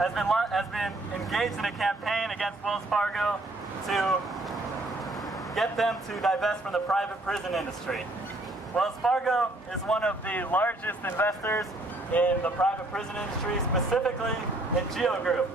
has been engaged in a campaign against Wells Fargo to get them to divest from the private prison industry. Wells Fargo is one of the largest investors in the private prison industry, specifically in Geo Group.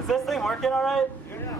Is this thing working all right?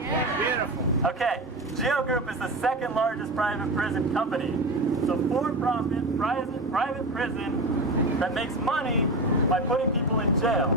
Yeah. Beautiful. Okay. Geo Group is the second largest private prison company. It's a for-profit private prison that makes money by putting people in jail.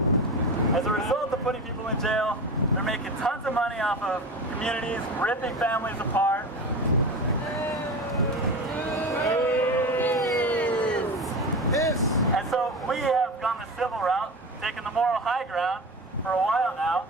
As a result of putting people in jail, they're making tons of money off of communities, ripping families apart. And so we have gone the civil route, taken the moral high ground for a while now,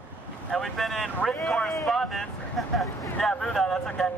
and we've been in written correspondence. Yeah, boo that, that's okay.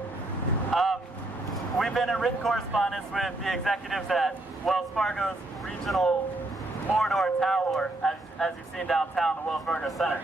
We've been in written correspondence with the executives at Wells Fargo's regional Mordor Tower, as you've seen downtown, the Wells Fargo Center.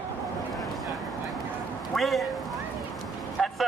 And so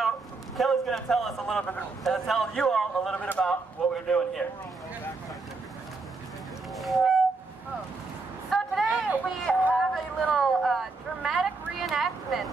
Kelly's going to tell us a little bit, tell you all a little bit about what we're doing here. So today we have a little dramatic reenactment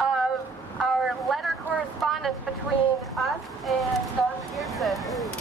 of our letter correspondence between us and Don Pearson.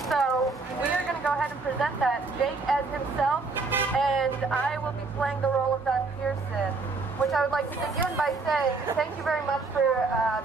So we are going to go ahead and present that. Jake as himself, and I will be playing the role of Don Pearson, which I would like to begin by saying thank you very much for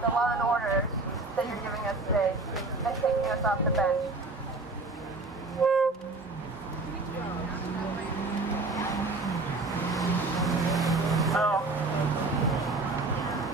the law and order that you're giving us today and taking us off the bench.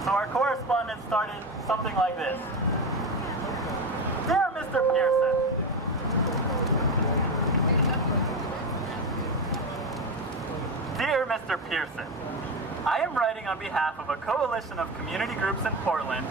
So our correspondence started something like this. Dear Mr. Pearson, Dear Mr. Pearson, I am writing on behalf of a coalition of community groups in Portland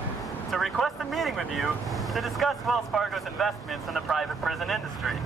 to request a meeting with you to discuss Wells Fargo's investments in the private prison industry.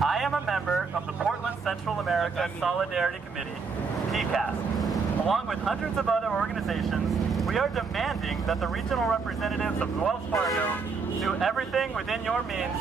I am a member of the Portland Central America Solidarity Committee, PCASC. Along with hundreds of other organizations, we are demanding that the regional representatives of Wells Fargo do everything within your means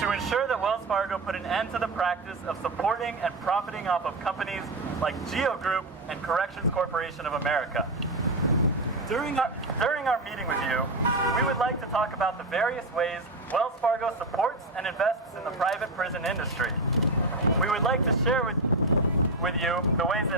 to ensure that Wells Fargo put an end to the practice of supporting and profiting off of companies like Geo Group and Corrections Corporation of America. During our meeting with you, we would like to talk about the various ways Wells Fargo supports and invests in the private prison industry. We would like to share with you the ways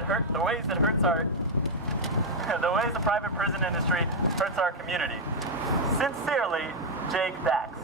the private prison industry hurts our community. Sincerely, Jake Dax.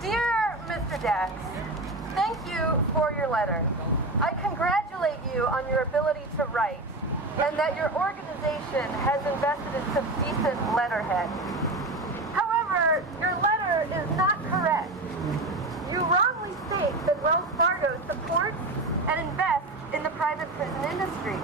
Dear Mr. Dax, thank you for your letter. I congratulate you on your ability to write and that your organization has invested in some decent letterhead. However, your letter is not correct. You wrongly state that Wells Fargo supports and invests in the private prison industry.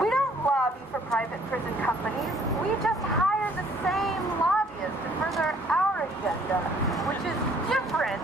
We don't lobby for private prison companies. We just hire the same lobbyists to further our agenda, which is different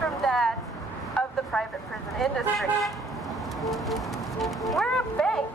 from that of the private prison industry. We're a bank.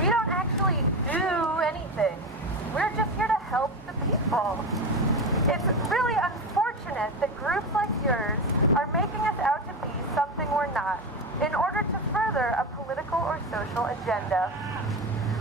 We don't actually do anything. We're just here to help the people. It's really unfortunate that groups like yours are making us out to be something we're not in order to further a political or social agenda.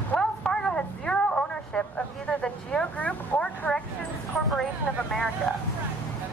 Wells Fargo has zero ownership of either the Geo Group or Corrections Corporation of America.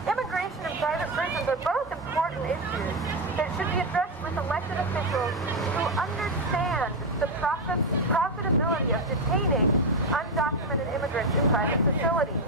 Immigration and private prisons are both important issues that should be addressed with elected officials who understand the profitability of detaining undocumented immigrants in private facilities.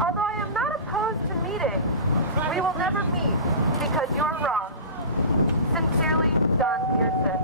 Although I am not opposed to meeting, we will never meet because you're wrong. Sincerely, Don Pearson.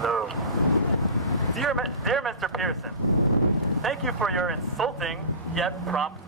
Hello. Dear Mr. Pearson, thank you for your insulting yet prompt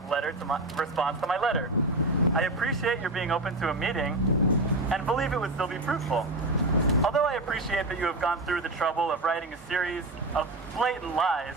response to my letter. I appreciate your being open to a meeting and believe it would still be fruitful. Although I appreciate that you have gone through the trouble of writing a series of blatant lies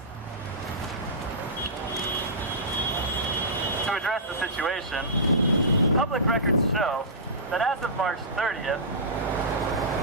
to address the situation, public records show that as of March 30th,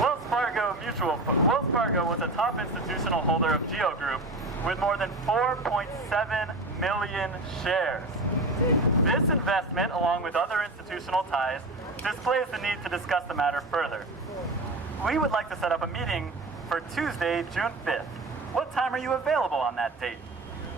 Wells Fargo was a top institutional holder of Geo Group with more than 4.7 million shares. This investment, along with other institutional ties, displays the need to discuss the matter further. We would like to set up a meeting for Tuesday, June 5th. What time are you available on that date?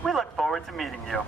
We look forward to meeting you.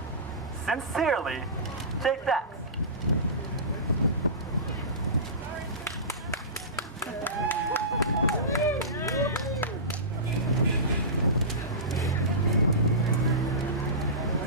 Sincerely, Jake Dax.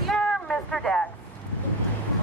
Dear Mr. Dax,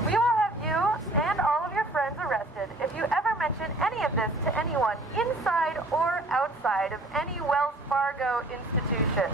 we will have you and all of your friends arrested if you ever mention any of this to anyone inside or outside of any Wells Fargo institution.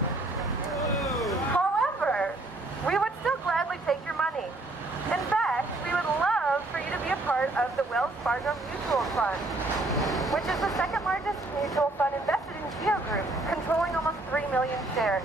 However, we would still gladly take your money. In fact, we would love for you to be a part of the Wells Fargo Mutual Fund, which is the second largest mutual fund invested in Geo Group, controlling almost 3 million shares.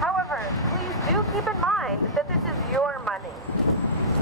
However, please do keep in mind that this is your money,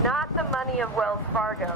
not the money of Wells Fargo.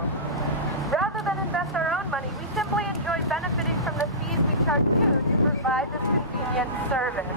Rather than invest our own money, we simply enjoy benefiting from the fees we charge you to provide this convenient service.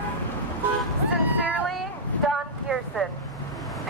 Sincerely, Don Pearson.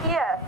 P.S.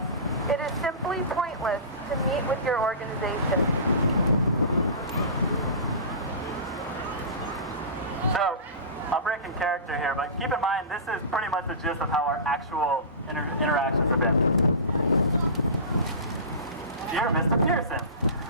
It is simply pointless to meet with your organization. So, I'll break in character here, but keep in mind this is pretty much the gist of how our actual interactions have been. Dear Mr. Pearson,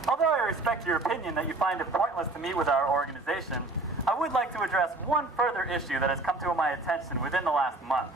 although I respect your opinion that you find it pointless to meet with our organization, I would like to address one further issue that has come to my attention within the last month.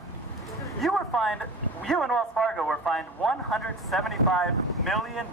You and Wells Fargo were fined $175 million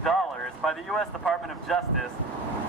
by the U.S. Department of Justice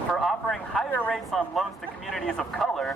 for offering higher rates on loans to communities of color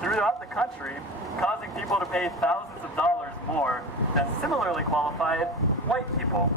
throughout the country, causing people to pay thousands of dollars more than similarly qualified white people.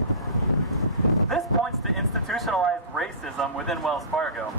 This points to institutionalized racism within Wells Fargo,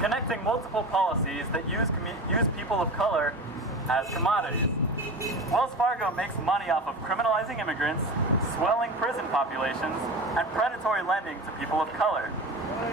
connecting multiple policies that use people of color as commodities. Wells Fargo makes money off of criminalizing immigrants, swelling prison populations, and predatory lending to people of color.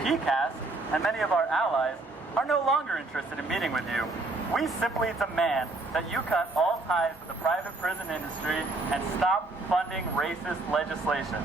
PCASC and many of our allies are no longer interested in meeting with you. We simply demand that you cut all ties with the private prison industry and stop funding racist legislation.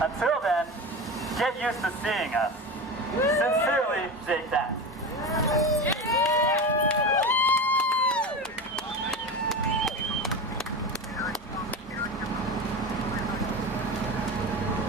Until then, get used to seeing us. Sincerely, Jake Dax.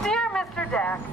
Dear Mr. Dax,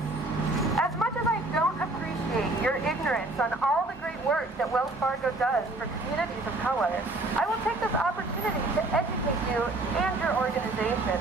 as much as I don't appreciate your ignorance on all the great work that Wells Fargo does for communities of color, I will take this opportunity to educate you and your organization.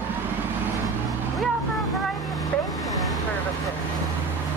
We offer a variety of banking services,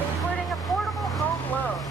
including affordable home loans.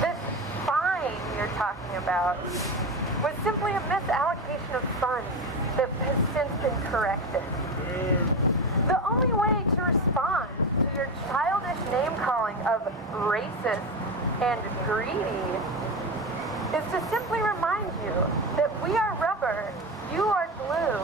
This fine you're talking about was simply a misallocation of funds that has since been corrected. The only way to respond to your childish name-calling of racist and greedy is to simply remind you that we are rubber, you are glue.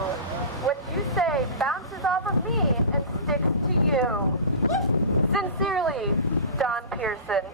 What you say bounces off of me and sticks to you. Sincerely, Don Pearson.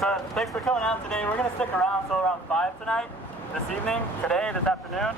So thanks for coming out today. We're going to stick around until around 5 tonight, this evening, today, this afternoon.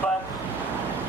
But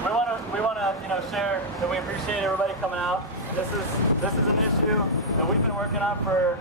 we want to share that we appreciate everybody coming out. This is an issue that we've been working on for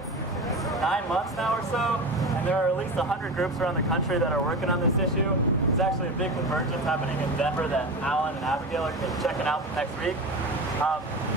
9 months now or so, and there are at least 100 groups around the country that are working on this issue. There's actually a big convergence happening in Denver that Alan and Abigail are checking out next week.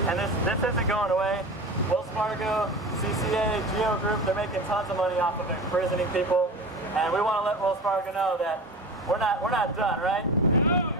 And this isn't going away. Wells Fargo, CCA, Geo Group, they're making tons of money off of imprisoning people, and we want to let Wells Fargo know that we're not done, right? No.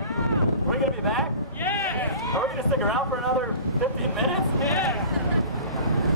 Are we going to be back? Yes. Are we going to stick around for another 15 minutes? Yeah.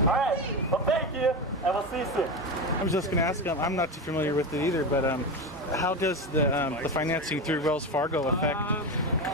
All right. Well, thank you, and we'll see you soon. I was just going to ask, I'm not too familiar with it either, but how does the financing through Wells Fargo affect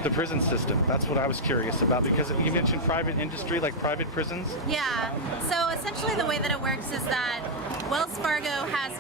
the prison system? That's what I was curious about, because you mentioned private industry, like private prisons. Yeah, so essentially the way that it works is that Wells Fargo has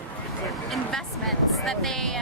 investments that they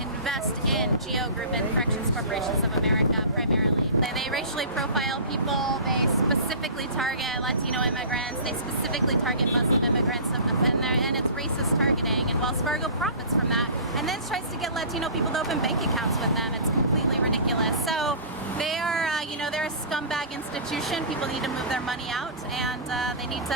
invest in GEO Group and Corrections Corporations of America primarily. They racially profile people, they specifically target Latino immigrants, they specifically target Muslim immigrants, and it's racist targeting, and Wells Fargo profits from that, and then tries to get Latino people to open bank accounts with them. It's completely ridiculous. So they are, they're a scumbag institution. People need to move their money out, and they need to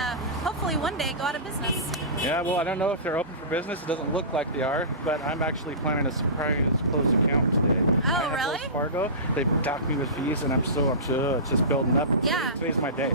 hopefully one day go out of business. Yeah, well, I don't know if they're open for business. It doesn't look like they are, but I'm actually planning a surprise close account today. Oh, really? Wells Fargo. They've docked me with fees, and I'm so upset. It's just building up. Yeah. Today's my day.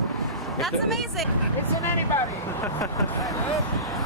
That's amazing. Isn't anybody?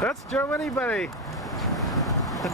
That's Joe Anybody. Hey,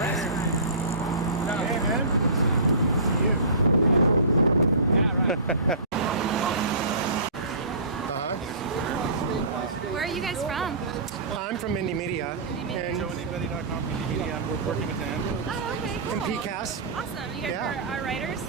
man. See you. Yeah, right. Where are you guys from? I'm from Indie Media. And JoeAnybody.com, media. I'm working with them. Oh, okay, cool. and PCASC. Awesome. You guys Yeah. are writers?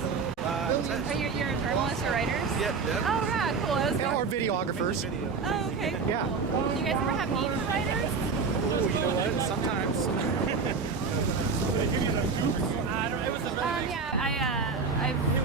Are you journalists or writers? Yeah. Oh, yeah, cool. That was Or videographers. Oh, okay. Yeah. Do you guys ever have need for writers? You know what? Sometimes.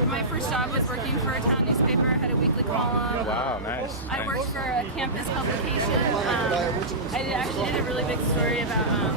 My first job was working for a town newspaper. I had a weekly column. Wow, nice. I worked for a campus publication. I actually did a really big story about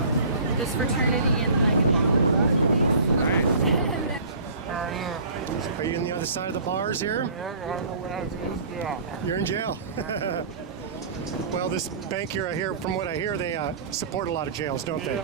this fraternity and Are you on the other side of the bars here? You're in jail. Well, this bank here, I hear, from what I hear, they support a lot of jails, don't they?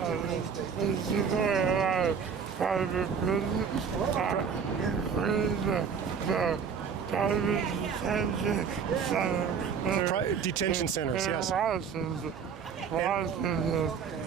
Detention centers, yes.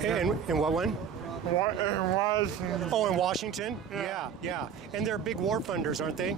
And what one? In Washington. Oh, in Washington? Yeah. And they're big war funders, aren't they?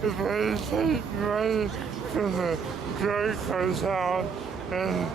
If they take money from the drug cartel and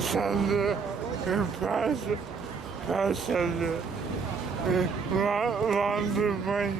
send it and pass it, launder money.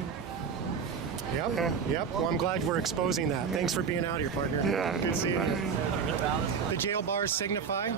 Yep. Well, I'm glad we're exposing that. Thanks for being out here, partner. Yeah. Good seeing you. The jail bars signify?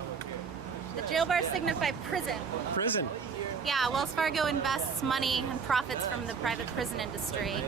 The jail bars signify prison. Prison. Yeah, Wells Fargo invests money and profits from the private prison industry,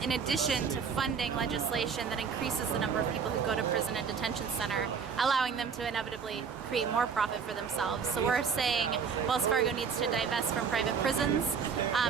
in addition to funding legislation that increases the number of people who go to prison and detention center, allowing them to inevitably create more profit for themselves. So we're saying Wells Fargo needs to divest from private prisons,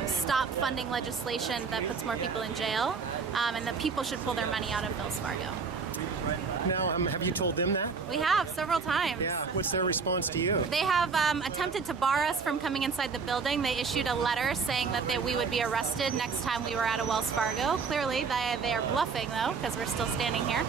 stop funding legislation that puts more people in jail, and that people should pull their money out of Wells Fargo. Now, have you told them that? We have several times. Yeah. What's their response to you? They have attempted to bar us from coming inside the building. They issued a letter saying that we would be arrested next time we were at a Wells Fargo. Clearly, they are bluffing, though, because we're still standing here.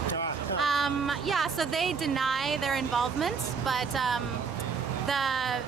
So they deny their involvement, but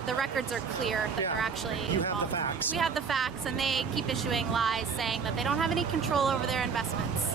the records are clear that they're actually You involved. have the facts. We have the facts, and they keep issuing lies saying that they don't have any control over their investments.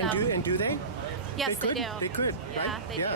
And do they? Yes, they do. They could, Yeah, right? they do.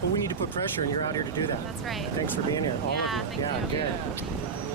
Well, we need to put pressure, and you're out here to do that. That's right. Thanks for being here. All Yeah, of thank you. Yeah, you. good.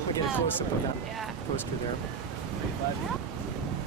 We'll get a close-up of that poster there. Yeah.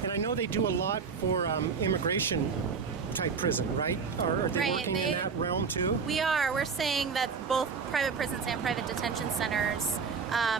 And I know they do a lot for immigration-type prison, right? Are they Right, working in that realm, too? We are. We're saying that both private prisons and private detention centers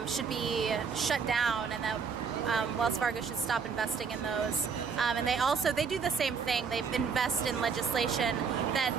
should be shut down, and that Wells Fargo should stop investing in those. And they do the same thing. They invest in legislation that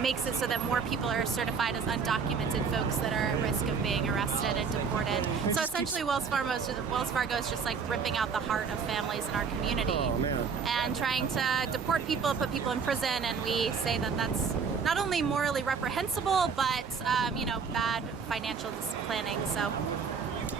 makes it so that more people are certified as undocumented folks that are at risk of being arrested and deported. So essentially, Wells Fargo is just like ripping out the heart of families in our community. Oh, man. And trying to deport people, put people in prison, and we say that that's not only morally reprehensible, but bad financial planning. So,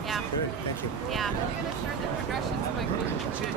yeah. Good, thank you. Yeah. I'm going to start the progression so my group can check.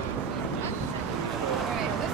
Alright, this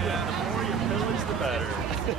The more you pillage, the better.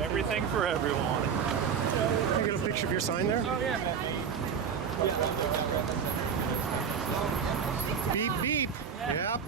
Everything for everyone. Can I get a picture of your sign there? Oh, yeah. Beep, beep. Yep.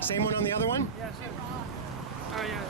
Same one on the other one? Oh, yeah.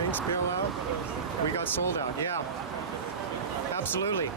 Things bail out. We got sold out. Yeah. Absolutely.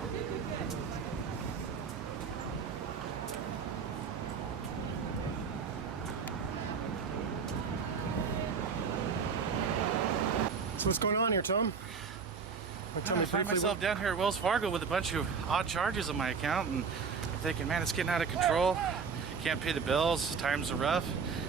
So what's going on here, Tom? Tell me I find briefly myself down here at Wells Fargo with a bunch of odd charges on my account, and I'm thinking, man, it's getting out of control. Can't pay the bills, times are rough.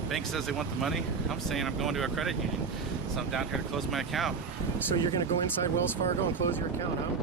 Bank says they want the money. I'm saying I'm going to a credit union, so I'm down here to close my account. So you're going to go inside Wells Fargo and close your account, huh?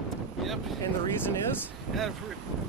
Yep. And the reason is?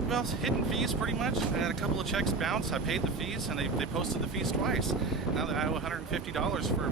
Well, hidden fees pretty much. I had a couple of checks bounced. I paid the fees, and they posted the fees twice. Now that I owe $150 for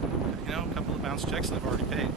a couple of bounced checks that I've already paid.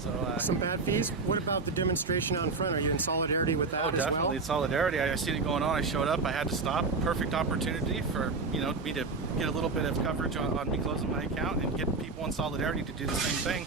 So some bad fees. What about the demonstration out in front? Are you in solidarity with that as well? Definitely in solidarity. I seen it going on. I showed up. I had to stop. Perfect opportunity for me to get a little bit of coverage on me closing my account and get people in solidarity to do the same thing.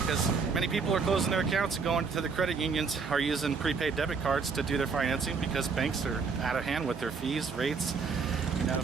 Because many people are closing their accounts and going to the credit unions, are using prepaid debit cards to do their financing because banks are out of hand with their fees, rates.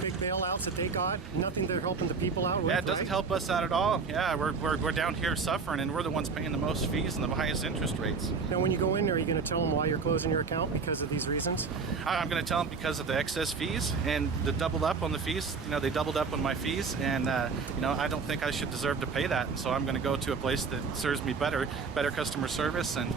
Big bailouts that they got, nothing they're helping the people out with. Yeah, it doesn't help us out at all. Yeah, we're down here suffering, and we're the ones paying the most fees and the highest interest rates. Now, when you go in there, are you going to tell them why you're closing your account because of these reasons? I'm going to tell them because of the excess fees and the doubled up on the fees. They doubled up on my fees, and I don't think I should deserve to pay that. And so I'm going to go to a place that serves me better customer service, and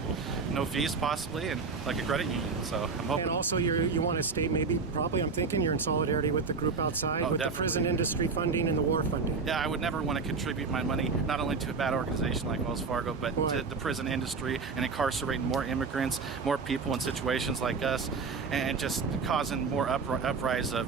no fees possibly, and like a credit union. So I'm hoping. And also, you want to state probably I'm thinking you're in solidarity with the group outside with definitely. The prison industry funding and the war funding. Yeah, I would never want to contribute my money not only to a bad organization like Wells Fargo, but to the prison industry and incarcerating more immigrants, more people in situations like us, and just causing more uprise of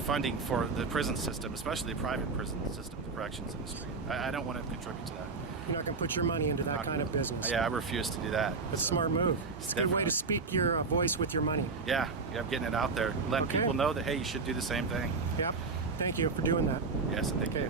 funding for the prison system, especially the private prison system, the corrections industry. I don't want to contribute to that. You're not going to put your money into that kind of business. Yeah, I refuse to do that. It's a smart move. It's a good way to speak your voice with your money. Yeah, I'm getting it out there, letting people know that, hey, you should do the same thing. Yep. Thank you for doing that. Yes, thank you. Okay.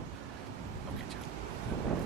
Okay, John.